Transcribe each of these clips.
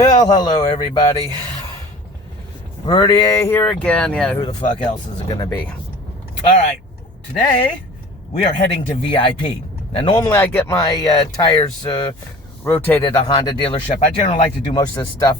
Well, hello everybody. Verdier here again. Yeah, who the fuck else is it gonna be? Alright, today we are heading to VIP. Now normally I get my tires rotated at a Honda dealership. I generally like to do most of this stuff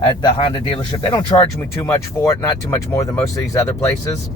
at the Honda dealership. They don't charge me too much for it, not too much more than most of these other places.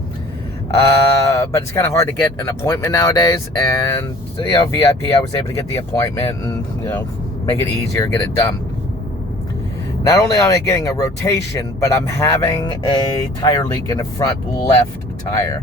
But it's kind of hard to get an appointment nowadays, and so, VIP, I was able to get the appointment and, make it easier, get it done. Not only am I getting a rotation, but I'm having a tire leak in the front left tire.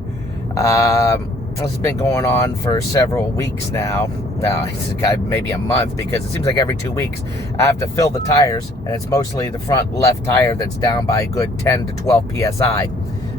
This has been going on for several weeks now. It's maybe a month, because it seems like every 2 weeks I have to fill the tires, and it's mostly the front left tire that's down by a good 10 to 12 PSI.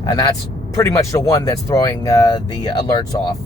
And that's pretty much the one that's throwing the alerts off.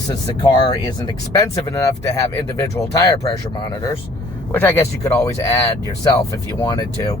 Since the car isn't expensive enough to have individual tire pressure monitors, which I guess you could always add yourself if you wanted to.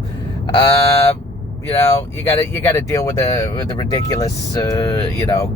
You gotta deal with the ridiculous,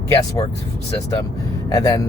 guesswork system, and then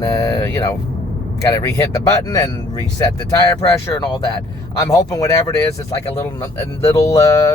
gotta re-hit the button and reset the tire pressure and all that. I'm hoping whatever it is, it's like a little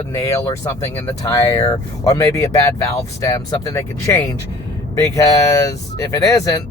nail or something in the tire, or maybe a bad valve stem, something they can change. Because if it isn't,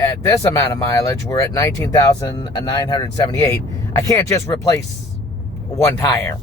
at this amount of mileage, we're at 19,978. I can't just replace one tire.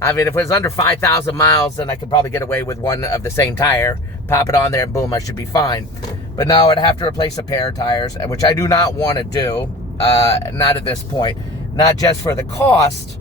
I mean, if it was under 5,000 miles, then I could probably get away with one of the same tire, pop it on there, and boom, I should be fine. But no, I'd have to replace a pair of tires, which I do not want to do, not at this point. Not just for the cost,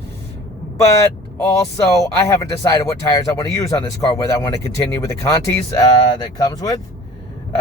but also I haven't decided what tires I want to use on this car, whether I want to continue with the Contis that comes with,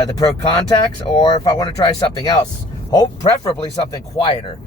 the Pro Contacts, or if I want to try something else. Preferably something quieter,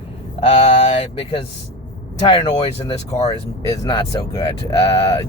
because tire noise in this car is not so good.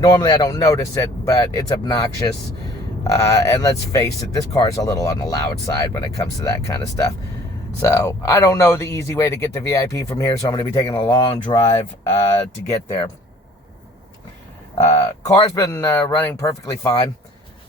Normally I don't notice it, but it's obnoxious. And let's face it, this car is a little on the loud side when it comes to that kind of stuff. So I don't know the easy way to get to VIP from here, so I'm going to be taking a long drive to get there. Car's been running perfectly fine.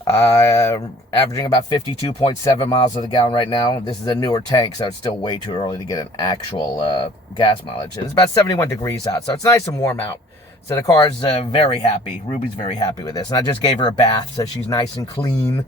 Averaging about 52.7 miles to the gallon right now. This is a newer tank, so it's still way too early to get an actual gas mileage. It's about 71 degrees out, so it's nice and warm out. So the car's very happy. Ruby's very happy with this. And I just gave her a bath, so she's nice and clean.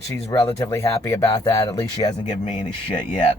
She's relatively happy about that. At least she hasn't given me any shit yet.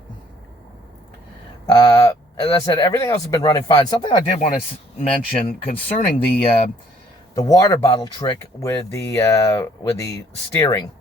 As I said, everything else has been running fine. Something I did want to mention concerning the water bottle trick with the steering,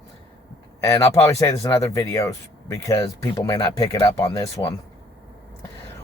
and I'll probably say this in other videos because people may not pick it up on this one.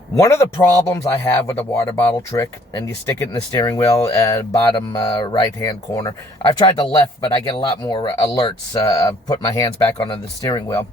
One of the problems I have with the water bottle trick, and you stick it in the steering wheel bottom right-hand corner. I've tried the left, but I get a lot more alerts. Put my hands back onto the steering wheel.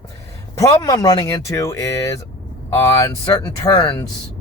Problem I'm running into is on certain turns,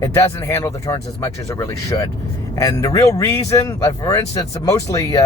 it doesn't handle the turns as much as it really should. And the real reason, like for instance, mostly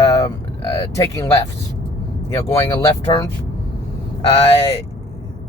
taking lefts, going in left turns.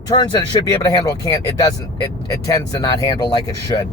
Turns that it should be able to handle, it doesn't. It tends to not handle like it should.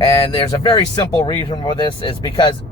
And there's a very simple reason for this, is because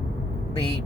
the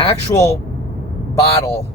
actual bottle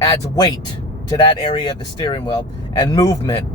adds weight to that area of the steering wheel and movement.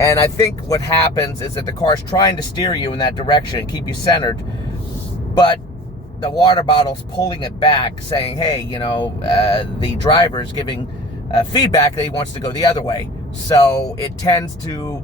And I think what happens is that the car's trying to steer you in that direction and keep you centered, but the water bottle's pulling it back, saying, hey, the driver's giving feedback that he wants to go the other way. So it tends to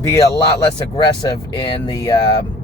be a lot less aggressive in the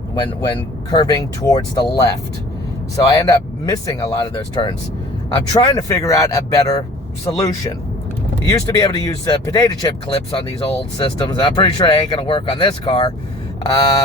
when curving towards the left. So I end up missing a lot of those turns. I'm trying to figure out a better solution. You used to be able to use potato chip clips on these old systems. I'm pretty sure it ain't going to work on this car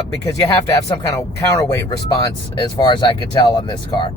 because you have to have some kind of counterweight response, as far as I could tell, on this car.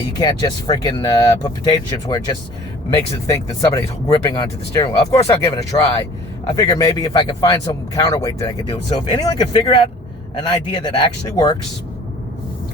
You can't just freaking put potato chips where it just makes it think that somebody's gripping onto the steering wheel. Of course, I'll give it a try. I figured maybe if I could find some counterweight that I could do. So if anyone could figure out an idea that actually works,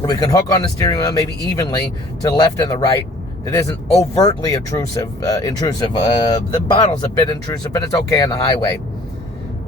we can hook on the steering wheel maybe evenly to the left and the right, that isn't overtly intrusive. The bottle's a bit intrusive, but it's okay on the highway.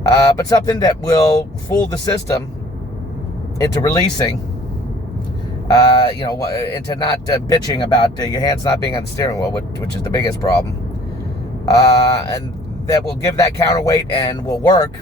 But something that will fool the system into releasing, into not bitching about your hands not being on the steering wheel, which is the biggest problem. And that will give that counterweight and will work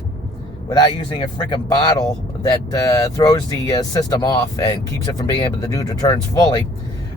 without using a freaking bottle that throws the system off and keeps it from being able to do the turns fully.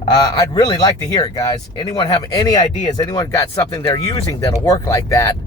I'd really like to hear it, guys. Anyone have any ideas? Anyone got something they're using that'll work like that,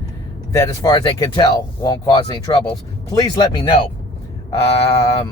that as far as they can tell won't cause any troubles? Please let me know. I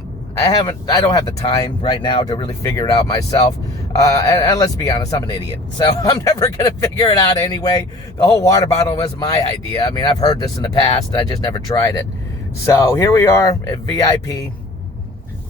don't have the time right now to really figure it out myself. And let's be honest, I'm an idiot. So I'm never going to figure it out anyway. The whole water bottle was my idea. I mean, I've heard this in the past, and I just never tried it. So here we are at VIP.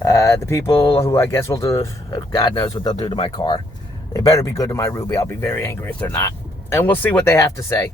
The people who I guess will do, God knows what they'll do to my car. They better be good to my Ruby. I'll be very angry if they're not. And we'll see what they have to say.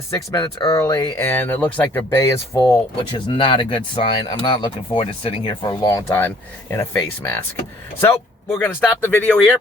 6 minutes early, and it looks like their bay is full, which is not a good sign. I'm not looking forward to sitting here for a long time in a face mask. So we're going to stop the video here,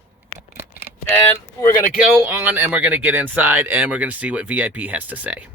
and we're going to go on, and we're going to get inside, and we're going to see what VIP has to say.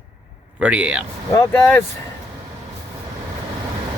Ready, out. Well, guys,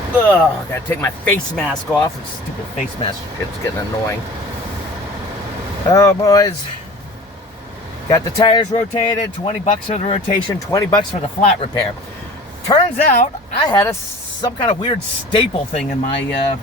I got to take my face mask off. This stupid face mask shit's getting annoying. Oh, boys. Got the tires rotated, 20 bucks for the rotation, 20 bucks for the flat repair. Turns out I had some kind of weird staple thing in my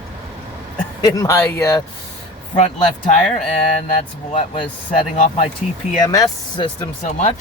front left tire, and that's what was setting off my TPMS system so much.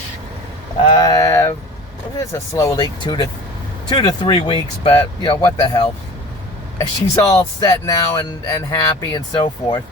It's a slow leak, 2 to 3 weeks, but you know what the hell. She's all set now and happy and so forth.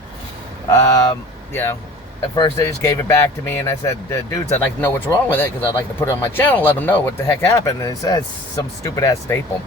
You know. At first, they just gave it back to me, and I said, dudes, I'd like to know what's wrong with it, because I'd like to put it on my channel, let them know what the heck happened. And it says some stupid-ass staple.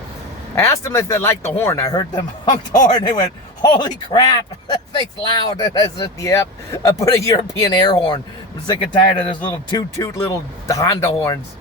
I asked them if they liked the horn. I heard them honk the horn. They went, holy crap, that thing's loud. And I said, yep, I put a European air horn. I'm sick and tired of those little toot-toot little Honda horns.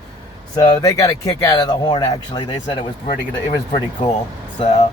So they got a kick out of the horn, actually. They said it was pretty good. It was pretty cool. So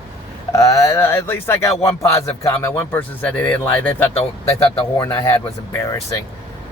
at least I got one positive comment. One person said they didn't like. They thought the horn I had was embarrassing.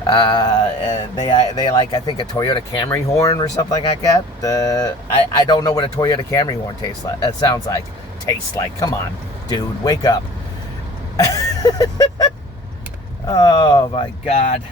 And they like, I think, a Toyota Camry horn or something like that. I don't know what a Toyota Camry horn sounds like. Tastes like. Come on, dude, wake up. Oh my God.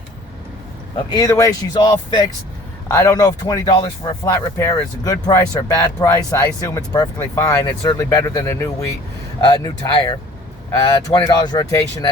Either way, she's all fixed. I don't know if $20 for a flat repair is a good price or a bad price. I assume it's perfectly fine. It's certainly better than a new tire. $20 rotation,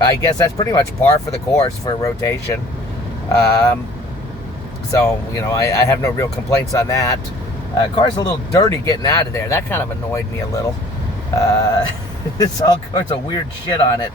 I guess that's pretty much par for the course for a rotation. So, you know, I have no real complaints on that. Car's a little dirty getting out of there. That kind of annoyed me a little. There's all sorts of weird shit on it.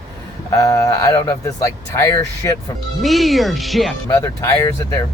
I don't know if this like tire shit from meteor shit from other tires that they're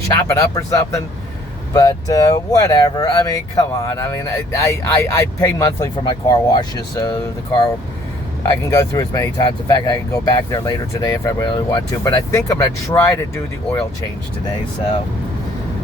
chopping up or something, but whatever. I mean, come on. I mean, I pay monthly for my car washes, so the car I can go through as many times. In fact, I can go back there later today if I really want to. But I think I'm gonna try to do the oil change today. So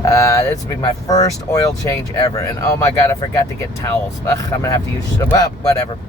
this will be my first oil change ever. And oh my God, I forgot to get towels. Ugh, I'm gonna have to use. Well, whatever.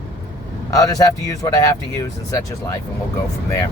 I'll just have to use what I have to use, and such is life, and we'll go from there.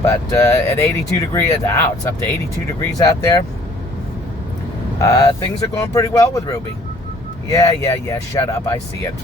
But at 82 degrees, it's up to 82 degrees out there. Things are going pretty well with Ruby. Yeah, shut up, I see it.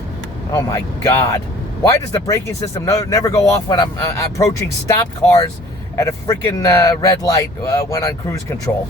Oh my God. Why does the braking system never go off when I'm approaching stopped cars at a freaking red light when on cruise control?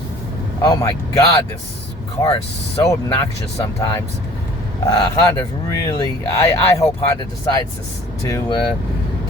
Oh my God, this car is so obnoxious sometimes. Honda's really, I hope Honda decides to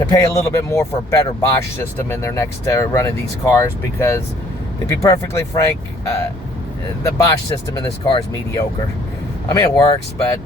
pay a little bit more for a better Bosch system in their next run of these cars, because to be perfectly frank, the Bosch system in this car is mediocre. I mean, it works, but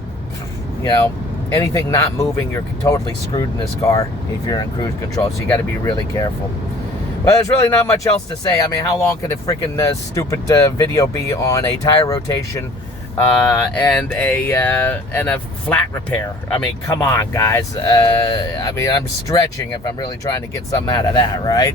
you know, anything not moving, you're totally screwed in this car if you're in cruise control, so you got to be really careful. Well, there's really not much else to say. I mean, how long can a freaking stupid video be on a tire rotation and a flat repair? I mean, come on, guys. I mean, I'm stretching if I'm really trying to get something out of that, right?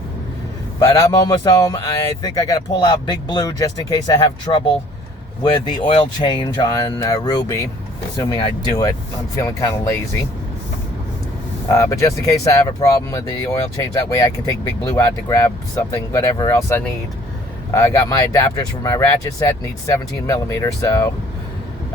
But I'm almost home. I think I got to pull out Big Blue just in case I have trouble with the oil change on Ruby, assuming I do it. I'm feeling kind of lazy. But just in case I have a problem with the oil change, that way I can take Big Blue out to grab something, whatever else I need. I got my adapters for my ratchet set, needs 17 millimeter, so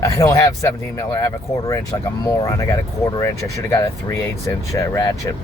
I don't have 17 millimeter, I have a 1/4 inch like a moron. I got a 1/4 inch, I should have got a 3/8 inch ratchet.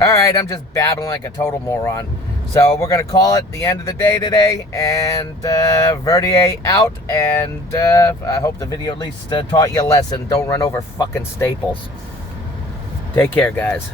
Alright, I'm just babbling like a total moron. So we're going to call it the end of the day today, and Verdier out, and I hope the video at least taught you a lesson. Don't run over fucking staples. Take care, guys.